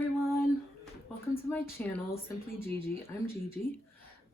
everyone, welcome to my channel, Simply Dji-ji. I'm Dji-ji,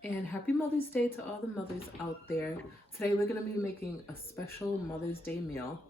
and happy Mother's Day to all the mothers out there. Today we're going to be making a special Mother's Day meal.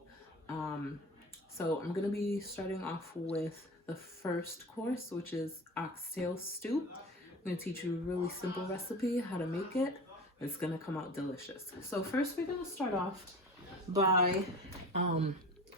So I'm going to be starting off with the first course, which is Oxtail Stew. I'm going to teach you a really simple recipe, how to make it. It's going to come out delicious. So first we're going to start off by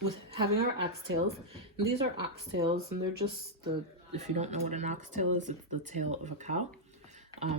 with having our oxtails, and these are oxtails, and they're just if you don't know what an oxtail is, it's the tail of a cow.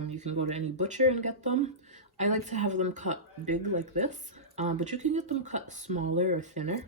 You can go to any butcher and get them. I like to have them cut big like this, but you can get them cut smaller or thinner.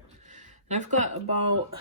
And I've got about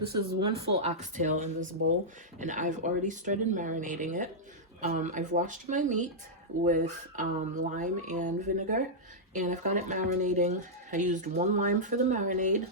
this is one full oxtail in this bowl, and I've already started marinating it. I've washed my meat with lime and vinegar, and I've got it marinating. I used 1 lime for the marinade,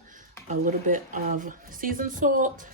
a little bit of seasoned salt,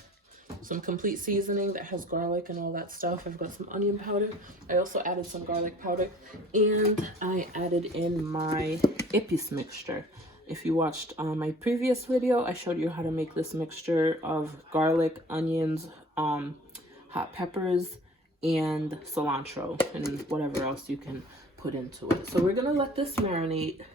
some complete seasoning that has garlic and all that stuff. I've got some onion powder. I also added some garlic powder, and I added in my épice mixture. If you watched my previous video, I showed you how to make this mixture of garlic, onions, hot peppers, and cilantro, and whatever else you can put into it. So we're gonna let this marinate.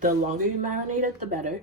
The longer you marinate it, the better.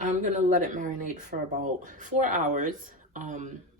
I'm gonna let it marinate for about 4 hours.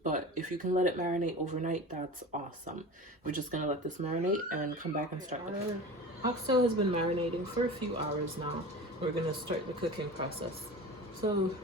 But if you can let it marinate overnight, that's awesome. We're just gonna let this marinate and come back and start the cooking. Oxtail has been marinating for a few hours now. We're gonna start the cooking process. So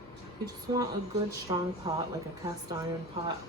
you just want a good strong pot, like a cast iron pot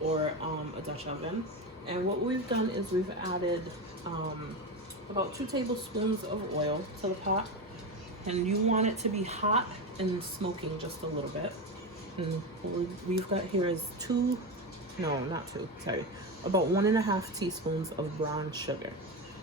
or a Dutch oven. And what we've done is we've added about 2 tablespoons of oil to the pot, and you want it to be hot and smoking just a little bit. And what we've got here is about 1.5 teaspoons of brown sugar.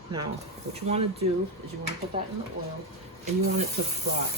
Now, what you want to do is you want to put that in the oil, and you want it to fry.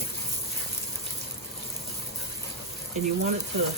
And you want it to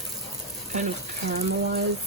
kind of caramelize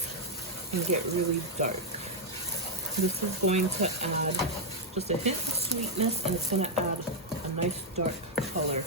and get really dark. This is going to add just a hint of sweetness, and it's going to add a nice dark color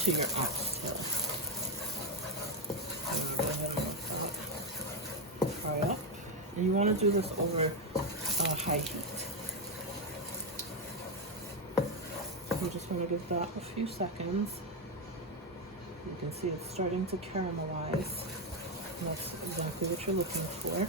to your oxtail. I'm going to go ahead and let that fry up. And you want to do this over high heat. You just want to give that a few seconds. You can see it's starting to caramelize. And that's exactly what you're looking for.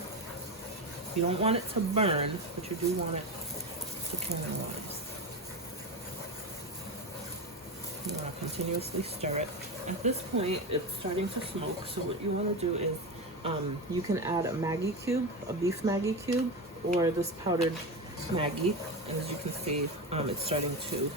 You don't want it to burn, but you do want it to caramelize. You want to continuously stir it. At this point, it's starting to smoke, so what you want to do is you can add a Maggi cube, a beef Maggi cube, or this powdered Maggi. And as you can see, it's starting to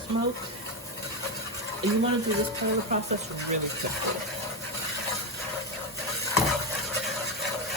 smoke. And you want to do this part of the process really quickly.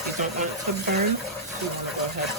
You don't want it to burn. You want to go ahead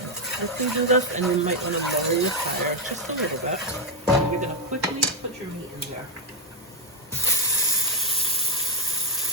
and quickly do this, and you might want to lower your fire just a little bit. You're going to quickly put your meat in there.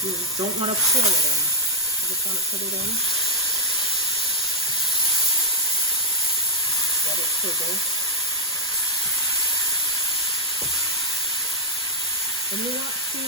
You don't want to pour it in. You just want to put it in. Let it sizzle. And you want to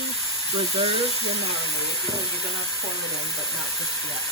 reserve your marinade. You're going to pour it in, but not just yet.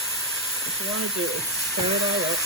What you want to do is stir it all up.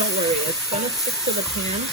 Don't worry, it's going to stick to the pan,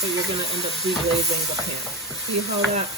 but you're going to end up deglazing the pan. See how that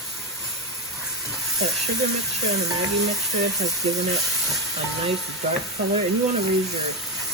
sugar mixture and the Maggi mixture has given it a nice dark color? And you want to raise your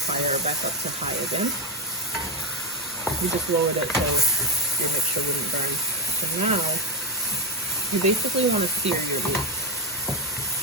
fire back up to high again. You just lowered it so your mixture wouldn't burn. So now, you basically want to sear your meat.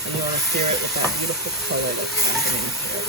And you want to sear it with that beautiful color that's happening here.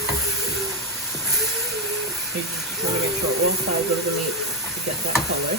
You just want to make sure all sides of the meat to get that color.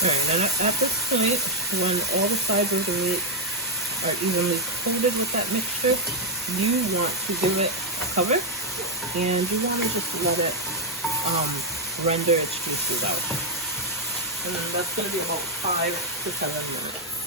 Alright, and at this point, when all the sides of the meat are evenly coated with that mixture, you want to give it a cover, and you want to just let it render its juices out. And that's going to be about 5 to 7 minutes.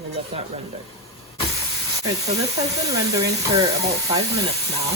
We'll let that render. Alright, so this has been rendering for about 5 minutes now.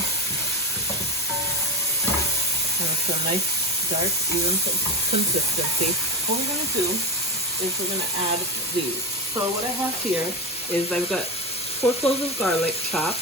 And it's a nice, dark, even consistency. What we're going to do is we're going to add these. So what I have here is I've got 4 cloves of garlic chopped.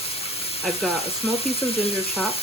I've got a small piece of ginger chopped,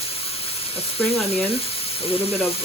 a spring onion, a little bit of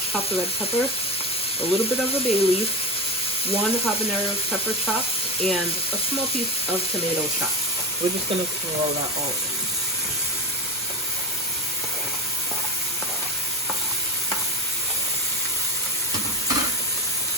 chopped red pepper, a little bit of a bay leaf, 1 habanero pepper chopped, and a small piece of tomato chopped. We're just going to throw that all in.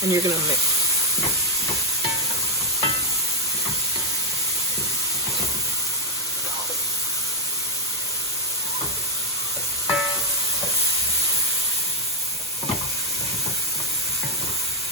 And you're going to mix.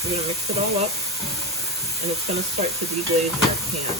You're going to mix it all up, and it's going to start to deglaze your pan.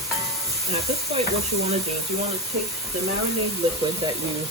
And at this point, what you want to do is you want to take the marinade liquid that you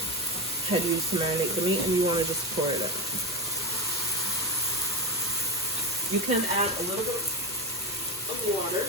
had used to marinate the meat, and you want to just pour it in. You can add a little bit of water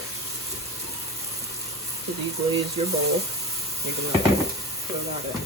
to deglaze your bowl. You're going to throw that in.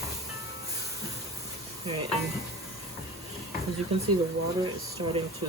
Alright, and as you can see, the water is starting to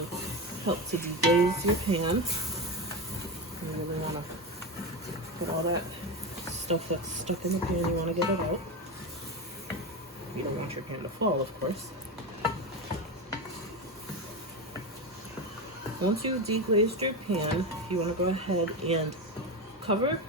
help to deglaze your pan. You really want to put all that stuff that's stuck in the pan, you want to get it out. You don't want your pan to fall, of course. Once you've deglazed your pan, you want to go ahead and cover,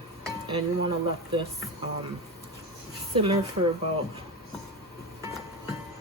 and you want to let this simmer for about,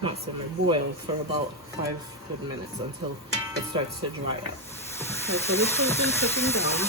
not simmer, boil for about 5 good minutes until it starts to dry up. Okay, so this has been cooking down.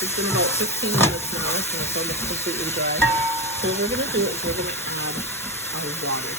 It's been about 15 minutes now, and it's almost completely dry. So what we're going to do is we're going to add our water.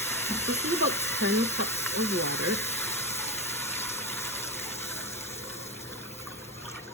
This is about 10 cups of water.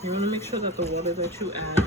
You want to make sure that the water that you add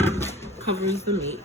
covers the meat.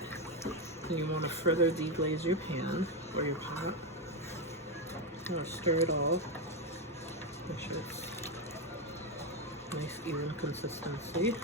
And you want to further deglaze your pan or your pot. You want to stir it all. Make sure it's nice, even consistency.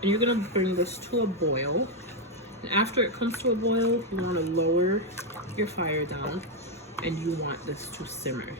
And you're going to bring this to a boil. And after it comes to a boil, you want to lower your fire down, and you want this to simmer.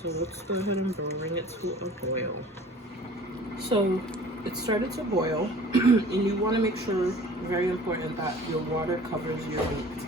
So let's go ahead and bring it to a boil. So it started to boil, and you want to make sure, very important, that your water covers your meat.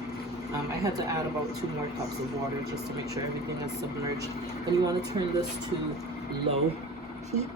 I had to add about 2 more cups of water just to make sure everything is submerged. Then you want to turn this to low heat.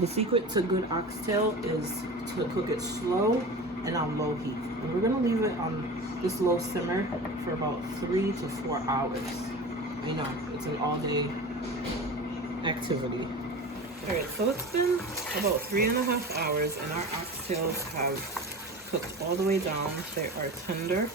The secret to good oxtail is to cook it slow and on low heat. And we're going to leave it on this low simmer for about 3 to 4 hours. I know, it's an all-day activity. Alright, so it's been about 3.5 hours, and our oxtails have cooked all the way down. They are tender.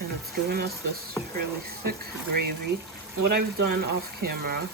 And it's giving us this really thick gravy. And what I've done off camera,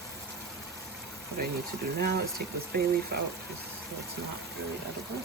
what I need to do now is take this bay leaf out because it's not really edible.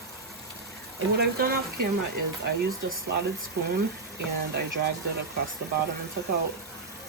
And what I've done off camera is I used a slotted spoon and I dragged it across the bottom and took out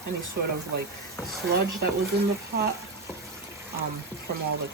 any sort of like sludge that was in the pot from all the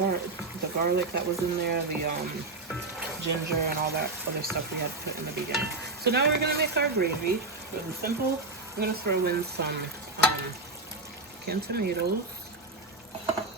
garlic that was in there, the ginger and all that other stuff we had put in the beginning. So now we're going to make our gravy. Really simple. I'm going to throw in some canned tomatoes.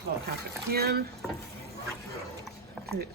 About half a can. Okay,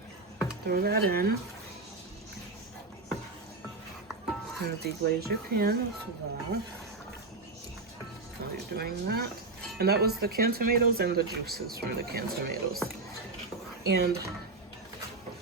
throw that in. And deglaze your pan as well while you're doing that. And that was the canned tomatoes and the juices from the canned tomatoes. And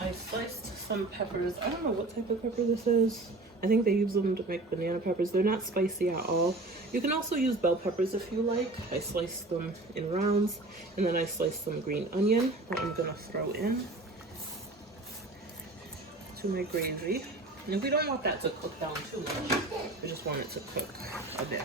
I sliced some peppers. I don't know what type of pepper this is. I think they use them to make banana peppers. They're not spicy at all. You can also use bell peppers if you like. I sliced them in rounds, and then I sliced some green onion that I'm gonna throw in to my gravy. And we don't want that to cook down too much. We just want it to cook a bit.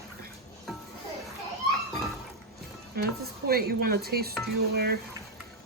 And at this point, you want to taste your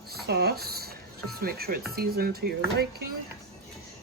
sauce just to make sure it's seasoned to your liking.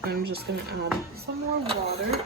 I'm just going to add some more water.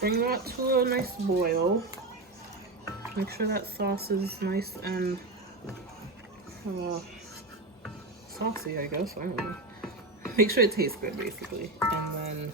Bring that to a nice boil. Make sure that sauce is nice and saucy, I guess. I don't know. Make sure it tastes good, basically. And then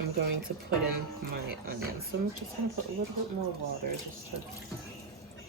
I'm going to put in my onions. So I'm just going to put a little bit more water just to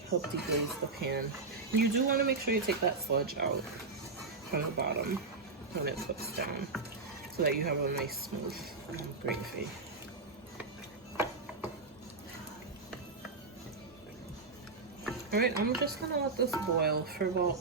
help deglaze the pan. And you do want to make sure you take that sludge out from the bottom when it cooks down so that you have a nice smooth gravy. Alright, I'm just going to let this boil for about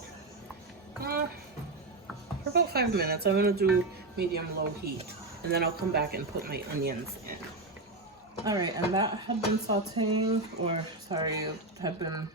5 minutes. I'm going to do medium-low heat, and then I'll come back and put my onions in. Alright, and that had been had been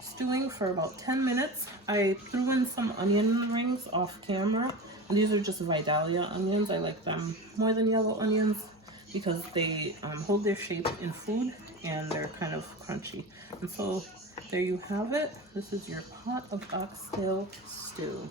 stewing for about 10 minutes. I threw in some onion rings off camera, and these are just Vidalia onions. I like them more than yellow onions because they hold their shape in food, and they're kind of crunchy. And so there you have it. This is your pot of oxtail stew.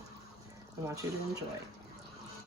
I want you to enjoy.